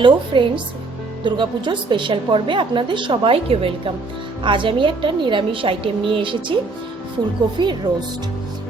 Hello friends, দুর্গাপুজোর special পর্বে আপনাদের সবাইকে ওয়েলকাম। আজ আমি একটা নিরামিষ আইটেম নিয়ে এসেছি, ফুলকপির রোস্ট,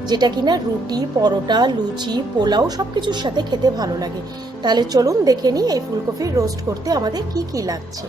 যেটা কিনা রুটি, পরোটা, লুচি, পোলাও সব কিছুর সাথে খেতে ভালো লাগে। তাহলে চলুন দেখে নিই এই ফুলকপির রোস্ট করতে আমাদের কি কি লাগছে।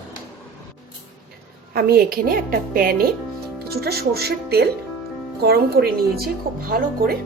আমি এখানে একটা প্যানে কিছুটা সর্ষের তেল গরম করে নিয়েছি খুব ভালো করে,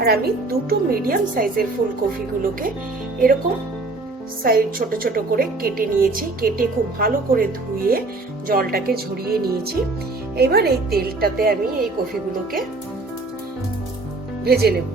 আর আমি দুটো মিডিয়াম সাইজের ফুলকপিগুলোকে এরকম সাইজ ছোট ছোট করে কেটে নিয়েছি। কেটে খুব ভালো করে ধুয়ে জলটাকে ঝরিয়ে নিয়েছি। এবার এই তেলটাতে আমি এই কপিগুলোকে ভেজে নেব।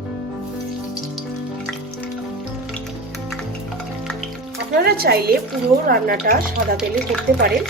আপনারা চাইলে পুরো রান্নাটা সাদা তেলে করতে পারেন,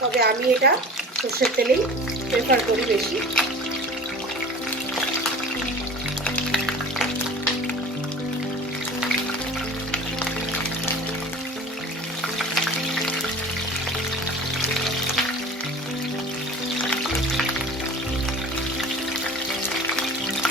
তবে আমি এটা সর্ষের তেলেই প্রেফার করি বেশি।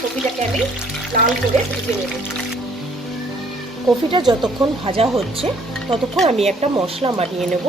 কপিটাকে আমি লাল করে ভেজে নেব। কপিটা যতক্ষণ ভাজা হচ্ছে ততক্ষণ আমি একটা মশলা বানিয়ে নেব।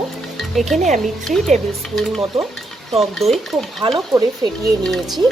এখানে আমি 3 টেবিল স্পুন মতো টক দই খুব ভালো করে ফেটিয়ে নিয়েছি।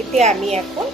এতে আমি এখন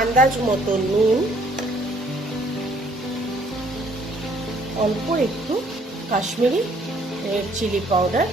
আন্দাজ মতো নুন, অল্প একটু কাশ্মীরি রেড চিলি পাউডার,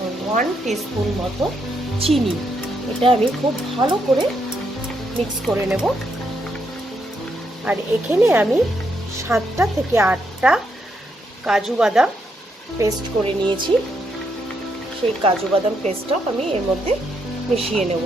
আর 1 টিস্পুন মতো চিনি, এটা আমি খুব ভালো করে মিক্স করে নেব। আর এখানে আমি 7টা থেকে 8টা কাজু বাদাম পেস্ট করে নিয়েছি। সেই কাজু বাদাম পেস্টটাও আমি এর মধ্যে মিশিয়ে নেব।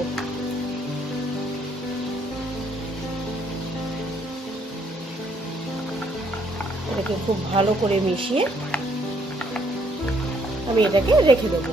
এটাকে খুব ভালো করে মিশিয়ে আমি এটাকে রেখে দেবো।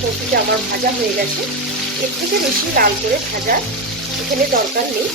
কপিটা আমার ভাজা হয়ে গেছে, এর থেকে বেশি লাল করে ভাজার এখানে দরকার নেই।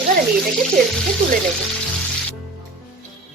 এবার আমি এটাকে তেল থেকে তুলে নেব।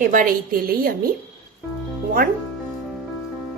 এবার এই তেলেই আমি 1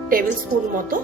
টেবিল স্পুন মতো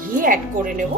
ঘি অ্যাড করে নেব।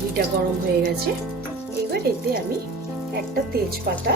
ঘিটা গরম হয়ে গেছে। এবার এতে আমি একটা তেজপাতা,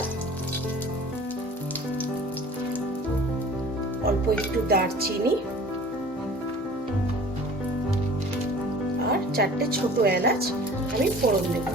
অল্প একটু দারচিনি আর 4টে ছোট এলাচ আমি ফোড়ন দেব।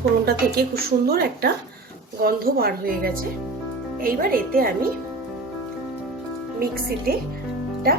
ফোড়নটা থেকে খুব সুন্দর একটা গন্ধ বার হয়ে গেছে। এইবার এতে আমি মিক্সিতে একটা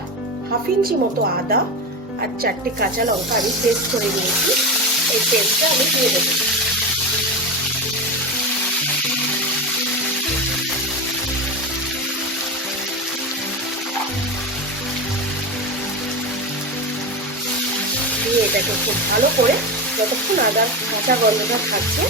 1/2 ইঞ্চি মতো আদা আর 4টে কাঁচা লঙ্কা আমি পেস্ট করে নিয়েছি। এই পেস্টটা আমি দিয়ে দেবো। দিয়ে এটাকে খুব ভালো করে যতক্ষণ আদার কাঁচা গন্ধটা থাকছে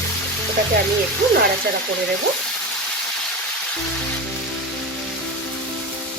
ওটাকে আমি একটু নাড়াচাড়া করে দেব।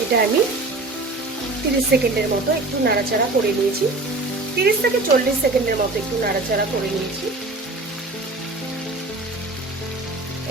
এটা আমি 30 সেকেন্ডের মতো একটু নাড়াচাড়া করে নিয়েছি। 30 থেকে 40 সেকেন্ডের মতো একটু নাড়াচাড়া করে নিয়েছি।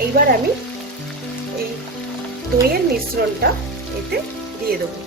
এইবার আমি এই দইয়ের মিশ্রণটা এতে দিয়ে দেবো।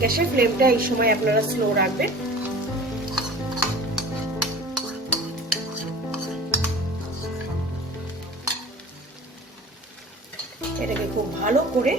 গ্যাসের ফ্লেমটা এই সময় আপনারা স্লো রাখবেন। এটাকে খুব ভালো করে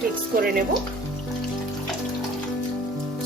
মিক্স করে নেব।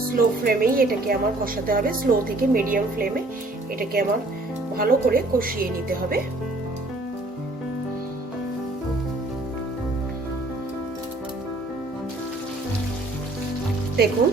স্লো ফ্লেমেই এটাকে আমার কষাতে হবে। স্লো থেকে মিডিয়াম ফ্লেমে এটাকে আমার ভালো করে কষিয়ে নিতে হবে। দেখুন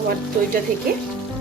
আমার দইটা থেকে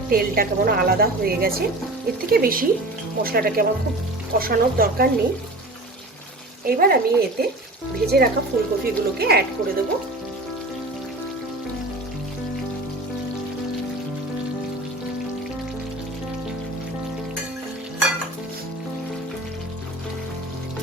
তেলটা কেমন আলাদা হয়ে গেছে। এর থেকে বেশি মশলাটাকে আমার খুব কষানোর দরকার নেই। এবার আমি এতে ভেজে রাখা ফুলকপিগুলোকে অ্যাড করে দেবো।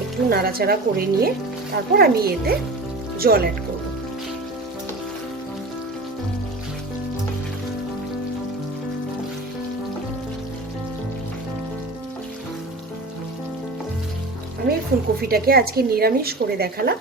একটু নাড়াচাড়া করে নিয়ে তারপর আমি এতে জল অ্যাড করব। আমি ফুলকপিটাকে আজকে নিরামিষ করে দেখালাম,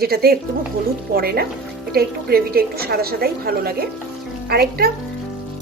যেটাতে একটু হলুদ পড়ে না। এটা একটু গ্রেভিটা একটু সাদা সাদাই ভালো লাগে। আরেকটা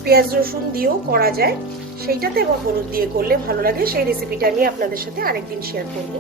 পেঁয়াজ রসুন দিয়েও করা যায়, সেইটাতে বা হলুদ দিয়ে করলে ভালো লাগে। সেই রেসিপিটা আমি আপনাদের সাথে আরেকদিন শেয়ার করব।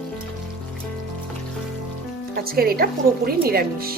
আজকের এটা পুরোপুরি নিরামিষ।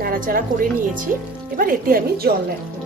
নাড়াচাড়া করে নিয়েছি, এবার এতে আমি জল অ্যাড করব।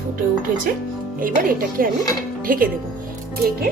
ফুটে উঠেছে, এইবার এটাকে আমি ঢেকে দেব। ঢেকে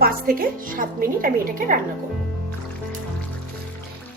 5 থেকে 7 মিনিট আমি এটাকে রান্না করব।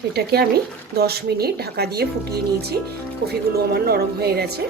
এটাকে আমি 10 মিনিট ঢাকা দিয়ে ফুটিয়ে নিয়েছি। কফিগুলো আমার নরম হয়ে গেছে।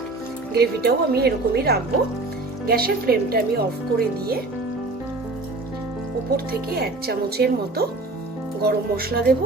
গ্রেভিটাও আমি এরকমই রাখবো। গ্যাসের ফ্লেমটা আমি অফ করে দিয়ে উপর থেকে 1 চামচের মতো গরম মশলা দেব,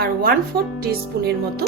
আর 1/4 টিস্পুনের মতো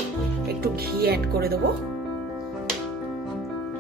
একটু ঘি অ্যাড করে দেবো।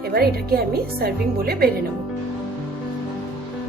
এবার এটাকে আমি সার্ভিং বলে বেড়ে নেব।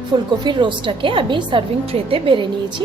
ফুলকপির রোস্টটাকে আমি সার্ভিং ট্রেতে বেড়ে নিয়েছি।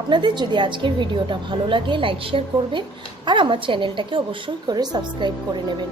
আপনাদের যদি আজকের ভিডিওটা ভালো লাগে লাইক শেয়ার করবেন, আর আমার চ্যানেলটাকে অবশ্যই করে সাবস্ক্রাইব করে নেবেন।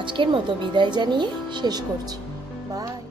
আজকের মতো বিদায় জানিয়ে শেষ করছি। বাই।